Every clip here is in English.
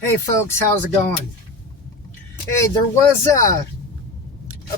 Hey folks, how's it going? Hey, there was a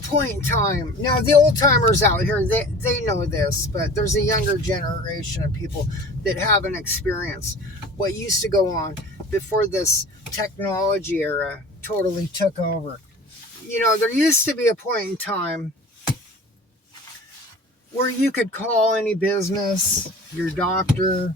point in time. Now the old timers out here, they know this, but there's a younger generation of people that haven't experienced what used to go on before this technology era totally took over. There used to be a point in time where you could call any business, your doctor,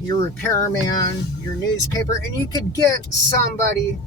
your repairman, your newspaper, and you could get somebody.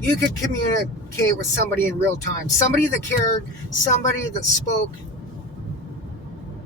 You could communicate with somebody in real time, somebody that cared, somebody that spoke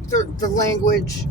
the language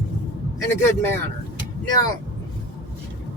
in a good manner. Now,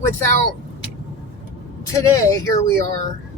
without today, here we are,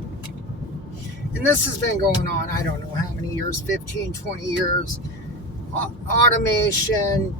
and this has been going on, I don't know how many years, 15, 20 years, automation,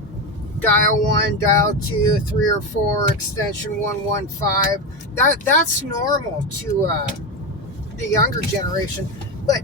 dial 1, dial 2, 3 or 4, extension 115. That's normal to the younger generation, but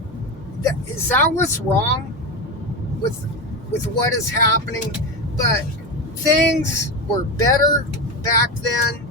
is that what's wrong with what is happening? But things were better back then.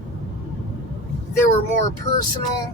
They were more personal.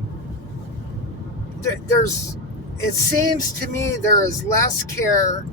It seems to me there is less care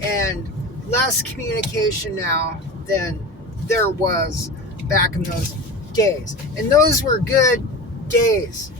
and less communication now than there was back in those days, and those were good days.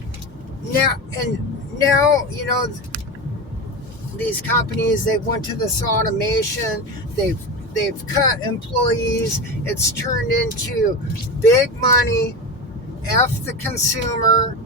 Now, these companies, they've went to this automation, they've cut employees, it's turned into big money, F the consumer.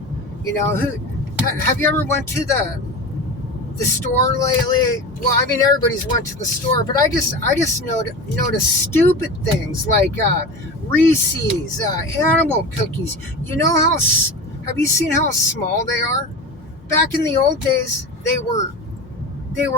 Have you ever went to the store lately? Well, I mean, everybody's went to the store, but I just noticed stupid things like Reese's, animal cookies. Have you seen how small they are? Back in the old days, they were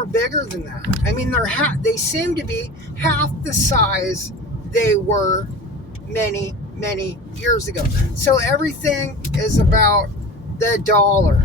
bigger than that. I mean, they seem to be half the size they were many, many years ago. So everything is about the dollar.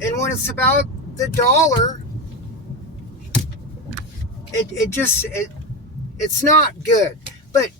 And when it's about the dollar, it's not good. But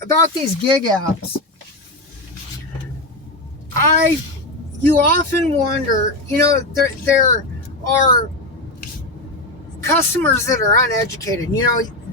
about these gig apps, you often wonder, there are customers that are uneducated.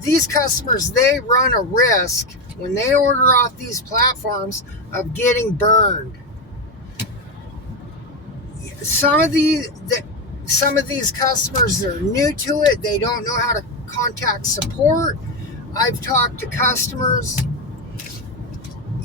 These customers, they run a risk when they order off these platforms of getting burned. Some of these customers are new to it. They don't know how to contact support. I've talked to customers.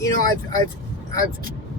I've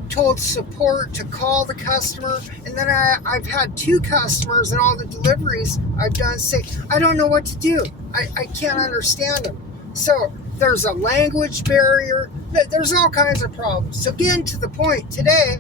told support to call the customer, and then I've had 2 customers and all the deliveries I've done say, I don't know what to do. I can't understand them. So there's a language barrier. There's all kinds of problems. So getting to the point, today,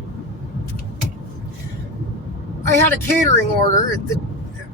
I had a catering order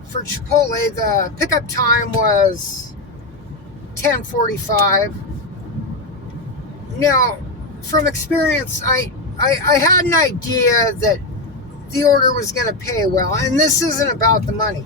for Chipotle. The pickup time was 10:45. Now, from experience, I had an idea that the order was going to pay well, and this isn't about the money.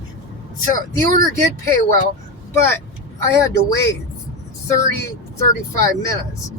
So the order did pay well, but I had to wait 35 minutes.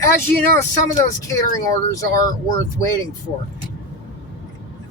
As you know, some of those catering orders are worth waiting for.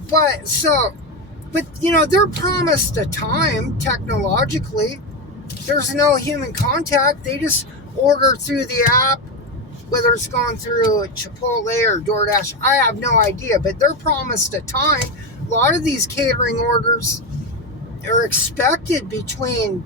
But they're promised a time technologically. There's no human contact. They just order through the app. Whether it's going through Chipotle or DoorDash, I have no idea, but they're promised a time. A lot of these catering orders are expected between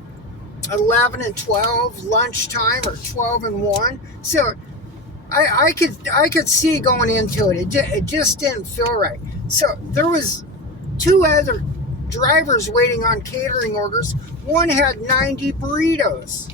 11 and 12, lunchtime, or 12 and 1. So I could see going into it. It just didn't feel right. So there was 2 other drivers waiting on catering orders. One had 90 burritos.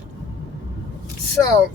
So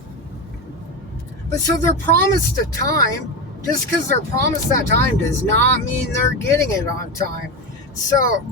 they're promised a time. Just because they're promised that time does not mean they're getting it on time. So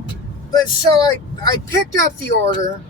I picked up the order.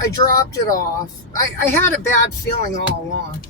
I dropped it off. I had a bad feeling all along.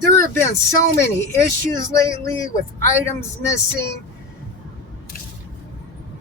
There have been so many issues lately with items missing.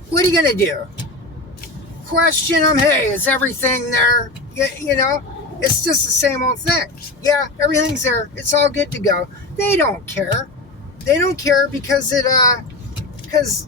What are you going to do? Question them, hey, is everything there? It's just the same old thing. Yeah, everything's there. It's all good to go. They don't care. They don't care because because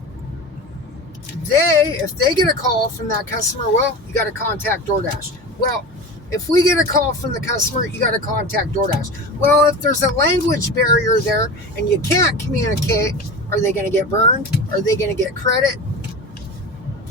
if they get a call from that customer, well, you got to contact DoorDash. Well, if we get a call from the customer, you got to contact DoorDash. Well, if there's a language barrier there and you can't communicate, are they going to get burned? Are they going to get credit?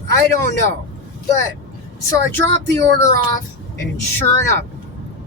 I don't know. But so I dropped the order off, and sure enough,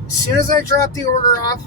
as soon as I dropped the order off,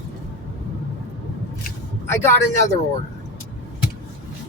I got another order.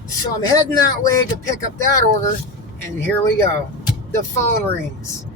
So I'm heading that way to pick up that order, and here we go. The phone rings.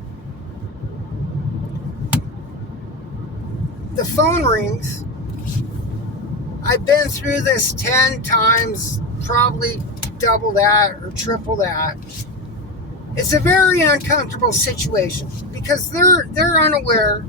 The phone rings. I've been through this 10 times, probably double that or triple that. It's a very uncomfortable situation because they're unaware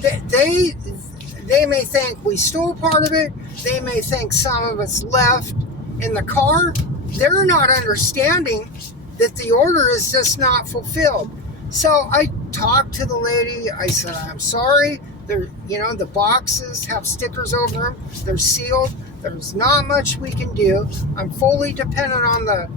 that they may think we stole part of it. They may think some of it's left in the car. They're not understanding that the order is just not fulfilled. So I talked to the lady. I said, I'm sorry. The boxes have stickers over them. They're sealed. There's not much we can do. I'm fully dependent on the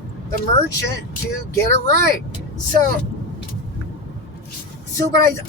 merchant to get it right.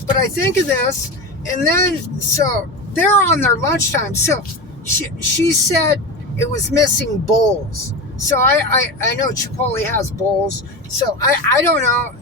But I think of this, and then so they're on their lunchtime. So she said it was missing bowls. So I know Chipotle has bowls. So I don't know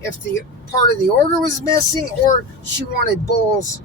if the part of the order was missing or she wanted bowls,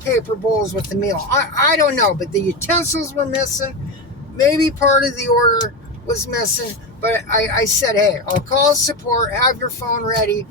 paper bowls with the meal. I don't know, but the utensils were missing. Maybe part of the order was missing. But I said, hey, I'll call support, have your phone ready.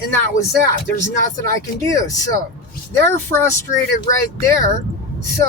And that was that. There's nothing I can do. So they're frustrated right there. So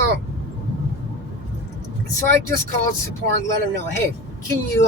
I just called support and let them know, hey, can you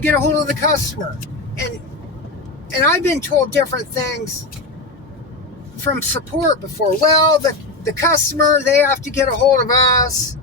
get a hold of the customer? And I've been told different things from support before. Well, the customer, they have to get a hold of us.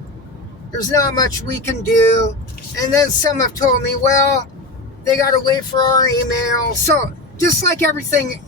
There's not much we can do. And then some have told me, well, they got to wait for our email. So just like everything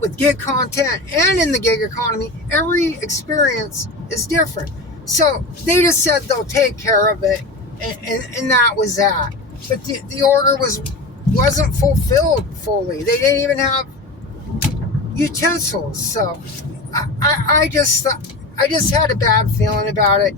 with gig content and in the gig economy, every experience is different. So they just said they'll take care of it, and that was that. But the order wasn't fulfilled fully. They didn't even have utensils. So I just had a bad feeling about it.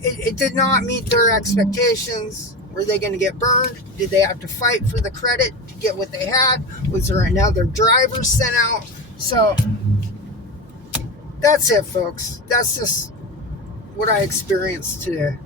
It did not meet their expectations. Were they going to get burned? Did they have to fight for the credit to get what they had? Was there another driver sent out? So that's it, folks. That's just what I experienced today.